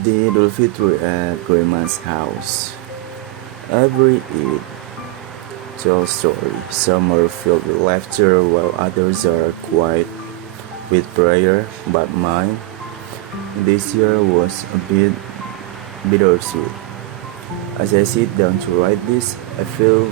The Idul Fitr at Grandma's house. Every Eid tells story. Some are filled with laughter while others are quiet with prayer, but mine this year was a bit bittersweet. As I sit down to write this, I feel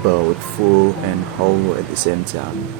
both full and hollow at the same time.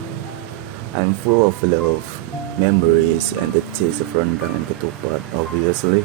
I'm full of love, memories, and the taste of rendang and ketupat, obviously.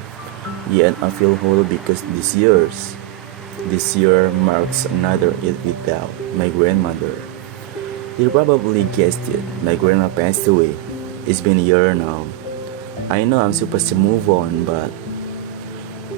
Yet I feel hollow because this year marks another Eid without my grandmother. You probably guessed it, my grandma passed away. It's been a year now. I know I'm supposed to move on, but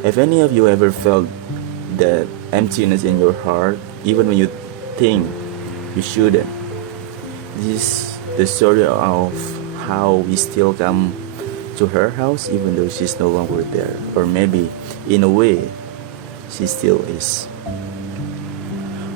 have any of you ever felt that emptiness in your heart, even when you think you shouldn't? This is the story of how we still come to her house even though she's no longer there. Or maybe, in a way, she still is.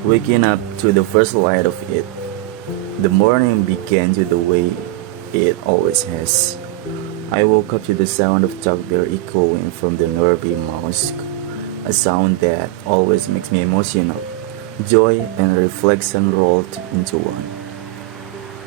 Waking up to the first light of it, the morning began to the way it always has. I woke up to the sound of takbir echoing from the nearby mosque, a sound that always makes me emotional. Joy and reflection rolled into one.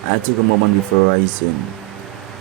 I took a moment before rising,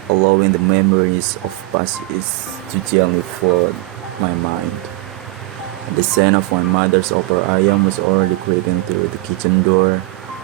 allowing the memories of past years to gently flood my mind. The scent of my mother's opera ayam was already creeping through the kitchen door.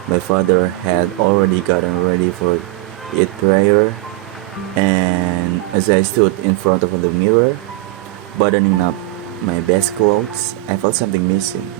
My father had already gotten ready for Eid prayer, and as I stood in front of the mirror, buttoning up my best clothes, I felt something missing.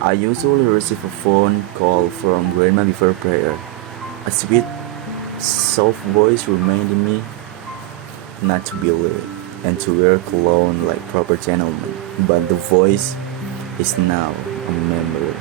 I usually receive a phone call from grandma before prayer. A sweet, soft voice reminding me not to be late and to wear cologne like proper gentlemen. But the voice is now a memory.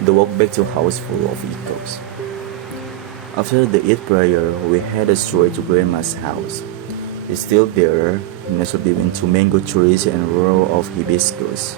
The walk back to house full of echoes. After the Eid prayer, we headed straight to grandma's house. It's still there, nestled between two mango trees and a row of hibiscus.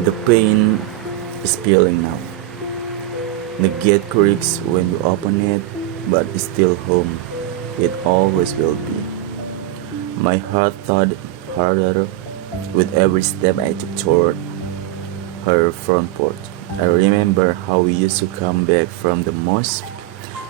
The paint is peeling now. The gate creaks when you open it, but it's still home. It always will be. My heart thudded harder with every step I took toward her front porch. I remember how we used to come back from the mosque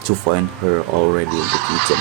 to find her already in the kitchen,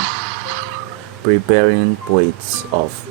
preparing plates of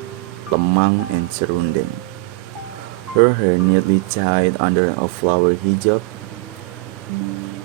lemang and serundeng. Her hair neatly tied under a flower hijab.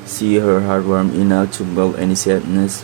See her heart warm enough to melt any sadness.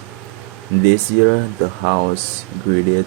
This year, the house greeted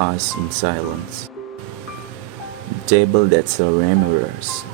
us in silence. The table that still remembers.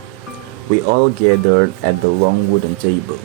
We all gathered at the long wooden table.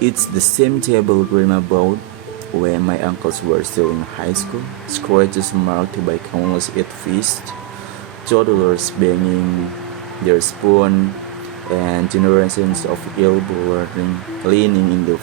It's the same table Grandma bought when my uncles were still in high school. Scratches marked by countless Eid feasts, toddlers banging their spoon, and generations of elbow leaning in the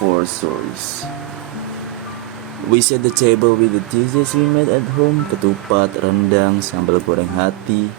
four stories. We set the table with the dishes we made at home: ketupat, rendang, sambal goreng hati,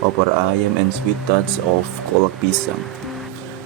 opor ayam, and sweet touch of kolak pisang.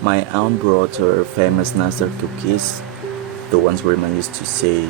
My aunt brought her famous Nastar cookies, the ones Grandma used to say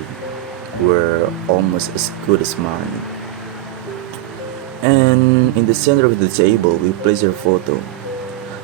were almost as good as mine. And in the center of the table, we placed her photo.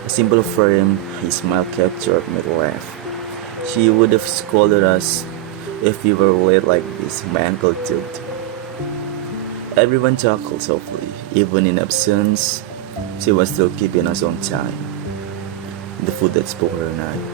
A simple frame, his smile captured my laugh. She would have scolded us if we were late like this, my uncle joked. Everyone chuckled softly. Even in absence, she was still keeping us on time. The food that spoke her night.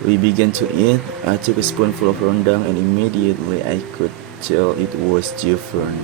We began to eat. I took a spoonful of rendang and immediately I could tell it was different.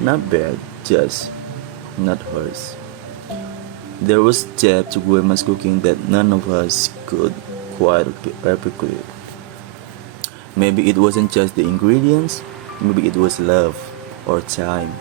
Not bad, just not hers. There was depth to Grandma's cooking that none of us could quite replicate. Maybe it wasn't just the ingredients, maybe it was love, or time,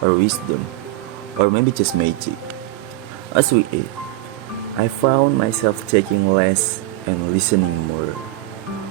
or wisdom, or maybe just magic. As we ate, I found myself taking less and listening more.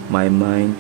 My mind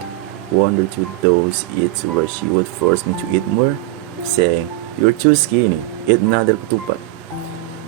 wandered to those eats where she would force me to eat more, saying, "You're too skinny, eat another ketupat."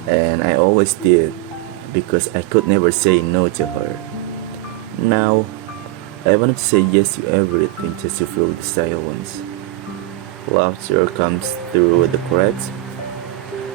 And I always did, because I could never say no to her. Now, I wanted to say yes to everything just to fill the silence. Laughter comes through the cracks.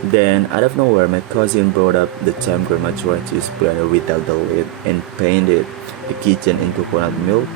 Then, out of nowhere, my cousin brought up the time Grandma tried to spread it without the lid and painted the kitchen in coconut milk.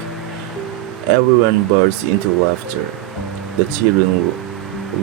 Everyone burst into laughter. The children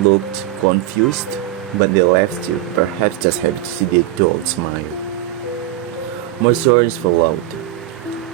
looked confused, but they laughed too, perhaps just happy to see the adult smile. More stories followed.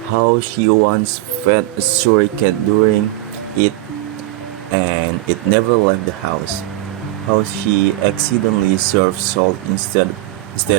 How she once fed a stray cat during it and it never left the house. How she accidentally served salt instead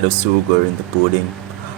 of sugar in the pudding.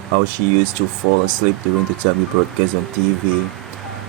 How she used to fall asleep during the time we broadcast on TV,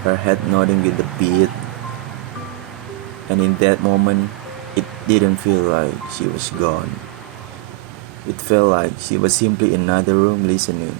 her head nodding with the beat. And in that moment, it didn't feel like she was gone. It felt like she was simply in another room listening.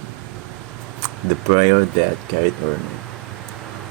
The prayer that carried her name.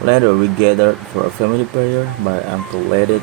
Later, we gathered for a family prayer. My uncle led it,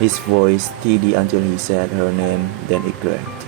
his voice steady until he said her name, then it cracked.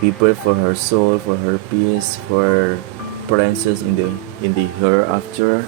We prayed for her soul, for her peace, for her presence in the hereafter.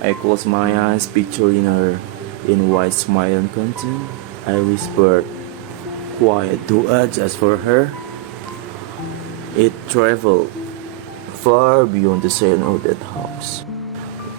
I closed my eyes, picturing her in white smile and content. I whispered, quiet dua just for her. It traveled far beyond the sound of that house.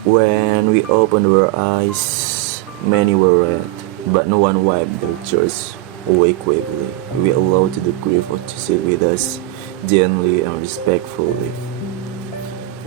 When we opened our eyes, many were red, but no one wiped their tears away quickly. We allowed the grief to sit with us gently and respectfully,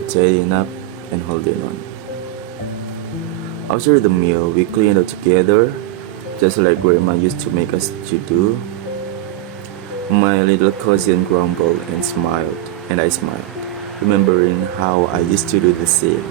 tidying up and holding on. After the meal, we cleaned up together, just like Grandma used to make us to do. My little cousin grumbled and smiled, and I smiled, remembering how I used to do the same.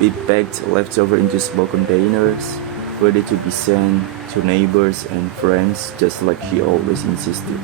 We packed leftover into small containers, ready to be sent to neighbors and friends, just like she always insisted.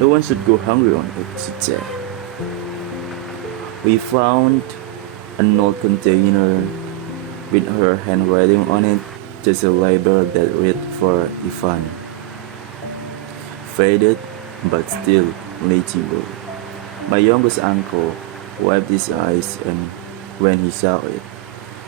No one should go hungry on it, she said. We found an old container with her handwriting on it, just a label that read for Ivan. Faded, but still legible. My youngest uncle wiped his eyes and when he saw it.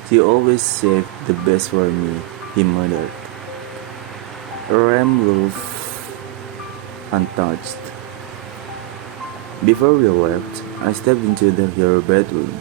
He always saved the best for me, he muttered. Ram loaf untouched. Before we left, I stepped into her bedroom.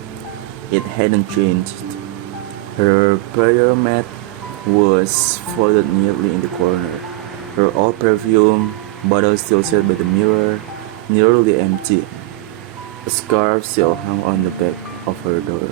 It hadn't changed. Her prayer mat was folded neatly in the corner. Her old perfume bottle still sat by the mirror, nearly empty. A scarf still hung on the back of her door.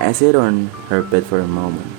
I sat on her bed for a moment.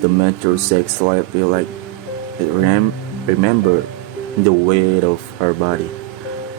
The mattress sagged slightly like it remembered the weight of her body.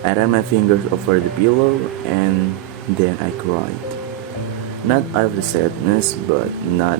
I ran my fingers over the pillow and then I cried. Not out of the sadness, but not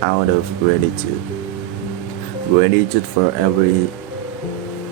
out of gratitude. Gratitude for every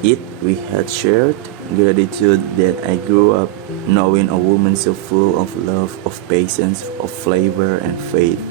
it we had shared. Gratitude that I grew up knowing a woman so full of love, of patience, of flavor and faith.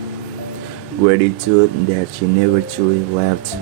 Gratitude that she never truly left,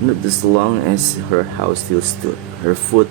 not as long as her house still stood, her food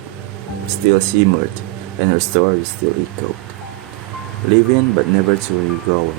still simmered, and her story still echoed. Living but never truly going.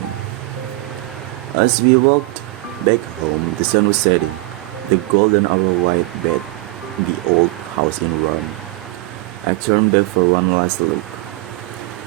As we walked back home, the sun was setting, the golden hour light bathed the old house in Rome. I turned back for one last look,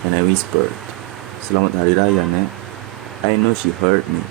and I whispered, Selamat Hari Raya, Nek. I know she heard me.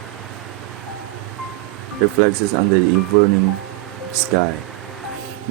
Reflections under the evening sky.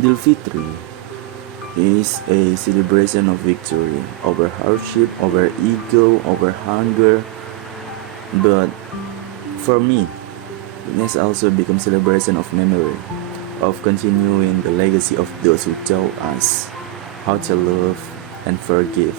Idul Fitri is a celebration of victory over hardship, over ego, over hunger. But for me, it has also become celebration of memory, of continuing the legacy of those who taught us how to love and forgive.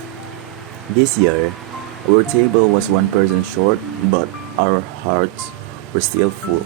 This year, our table was one person short, but our hearts were still full.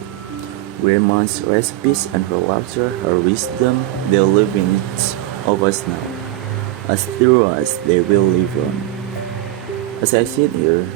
Grandma's recipes and her laughter, her wisdom, they live in each of us now. As through us, they will live on. As I sit here,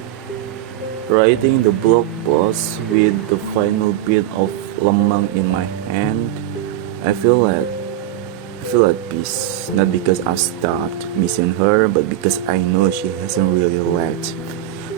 writing the blog post with the final bit of lemang in my hand, I feel at peace, not because I've stopped missing her, but because I know she hasn't really left.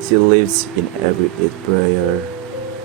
She lives in every eat prayer,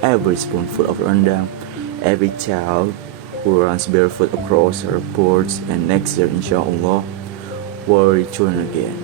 every spoonful of rendang, every child who runs barefoot across her porch, and next year, inshallah, will return again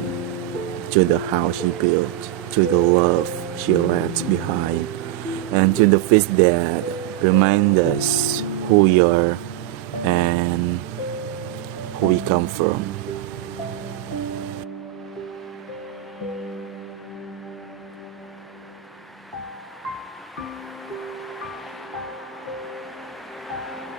to the house she built, to the love she left behind, and to the face that remind us who we are and who we come from.